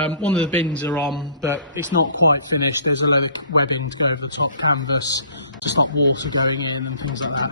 One of the bins are on, but it's not quite finished. There's a webbing to go over the top canvas, just not water going in and things like that.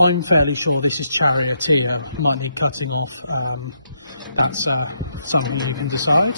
I'm fairly sure this is chariot here. Might need cutting off. That's something we can decide.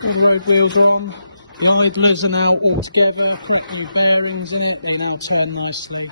The road wheels are on. The idlers are now all together. Put new bearings in it. They now turn nicely.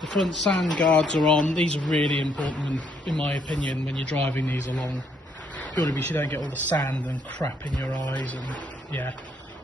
The front sand guards are on. These are really important in my opinion when you're driving these along, purely because you don't get all the sand and crap in your eyes. And yeah,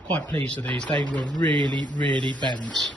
quite pleased with these. They were really bent,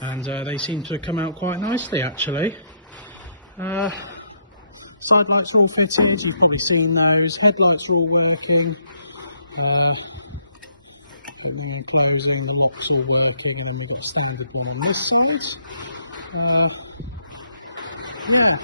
and they seem to have come out quite nicely actually. Side lights are all fitted, you've probably seen those. Headlights are all working. Closing, the locks all working, and then we've got a standard one on this side. Yeah,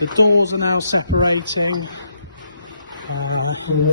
the doors are now separating. I can't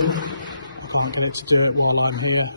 get it to do it while I'm here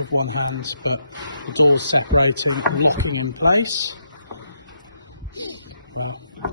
with one hand, but the doors separating and locking in place.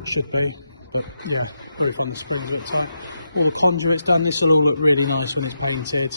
Should be, but yeah, both on the springs up to it. When the conduit's done, this will all look really nice when it's painted.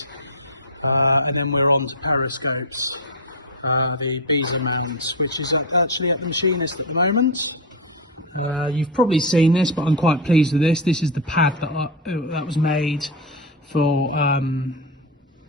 And then we're on to periscopes. The beezer mounts, which is actually at the machinist at the moment. You've probably seen this, but I'm quite pleased with this. This is the pad that was made for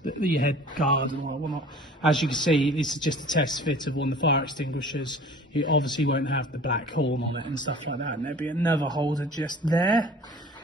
the head guard and whatnot. As you can see, this is just a test fit of one of the fire extinguishers. It obviously won't have the black horn on it and stuff like that, and there'll be another holder just there,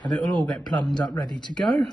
and it will all get plumbed up, ready to go.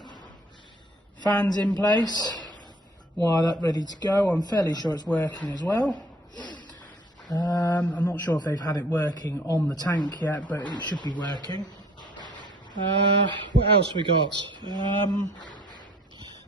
Fans in place. Wired up, ready to go. I'm fairly sure it's working as well. I'm not sure if they've had it working on the tank yet, but it should be working. What else we got?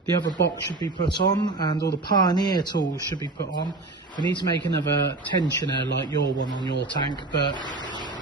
The other box should be put on, and all the Pioneer tools should be put on. We need to make another tensioner like your one on your tank, but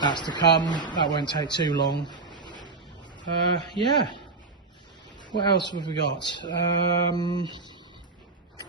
that's to come. That won't take too long. Yeah. What else have we got?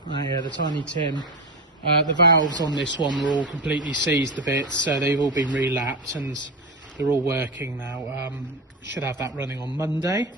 Oh yeah, the tiny tin. The valves on this one were all completely seized a bit, so they've all been relapped and they're all working now. Should have that running on Monday.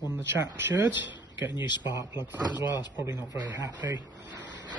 One of the chaps should get a new spark plug for it as well. That's probably not very happy.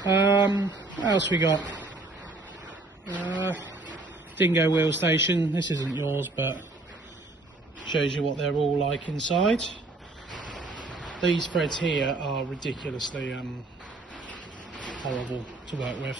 What else we got? Dingo wheel station. This isn't yours, but shows you what they're all like inside. These threads here are ridiculously horrible to work with.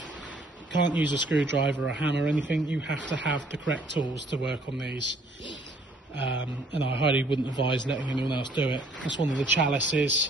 You can't use a screwdriver or a hammer or anything. You have to have the correct tools to work on these, and I highly wouldn't advise letting anyone else do it. That's one of the chalices.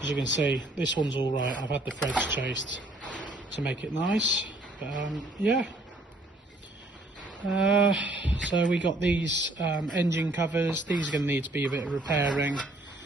As you can see, this one's all right. I've had the threads chased to make it nice, but yeah. So we got these engine covers. These are going to need to be a bit of repairing,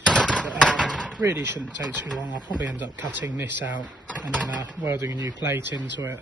but really shouldn't take too long. I'll probably end up cutting this out and then welding a new plate into it,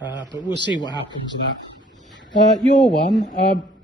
but we'll see what happens with that. Your one,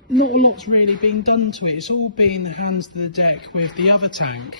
not a lot's really been done to it. It's all been hands to the deck with the other tank,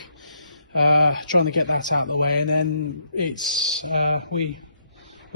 trying to get that out of the way, and then it's we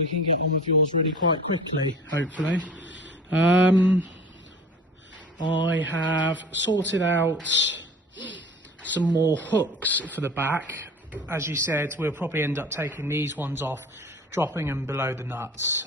can get on with yours really quite quickly, hopefully. I have sorted out some more hooks for the back. As you said, we'll probably end up taking these ones off, dropping them below the nuts,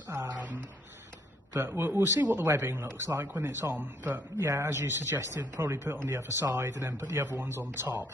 but we'll see what the webbing looks like when it's on. But yeah, as you suggested, probably put it on the other side and then put the other ones on top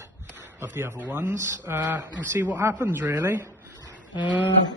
of the other ones. We'll see what happens really.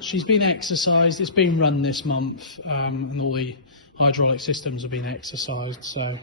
She's been exercised, it's been run this month, and all the hydraulic systems have been exercised, so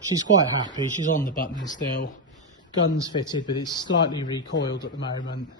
she's quite happy. She's on the button still. Gun's fitted, but it's slightly recoiled at the moment.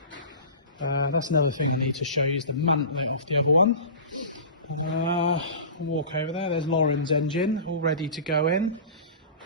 That's another thing I need to show you, is the mantle of the other one. I'll walk over there. There's Lauren's engine all ready to go in.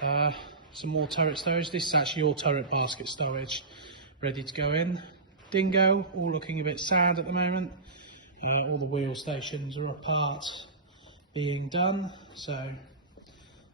Some more turret stowage. This is actually your turret basket stowage, ready to go in. Dingo, all looking a bit sad at the moment. All the wheel stations are apart, being done, so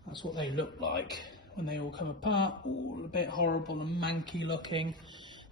that's what they look like when they all come apart, all a bit horrible and manky looking.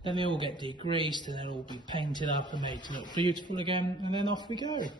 Then they all get degreased and they'll all be painted up and made to look beautiful again, and then off we go.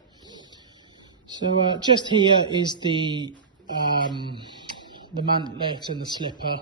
So just here is the mantlet and the slipper.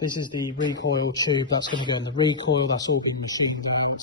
This is the recoil tube that's going to go in the recoil. That's all been machined out,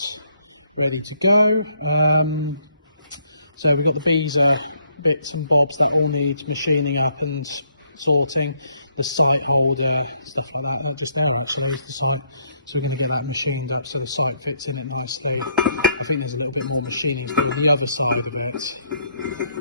ready to go. So we've got the beezer bits and bobs that will need machining up and sorting. The sight holder, stuff like that. Just there, so there's the sight. So we're going to get that machined up so the sight fits in it nicely. I think there's a little bit more machining to do on the other side of it.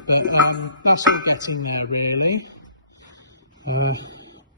But that's all getting there, really.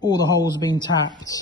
All the holes have been tapped.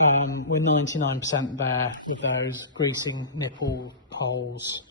We're 99% there with those greasing nipple holes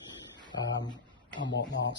and whatnot.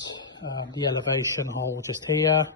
The elevation hole just here.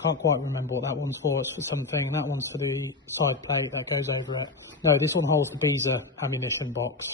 Can't quite remember what that one's for. It's for something. That one's for the side plate that goes over it. No, this one holds the beezer ammunition box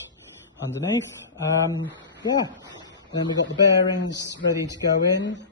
underneath. Yeah. And then we've got the bearings ready to go in.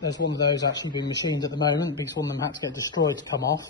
There's one of those actually being machined at the moment because one of them had to get destroyed to come off.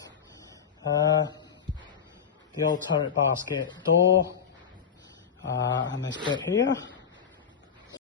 The old turret basket door, and this bit here.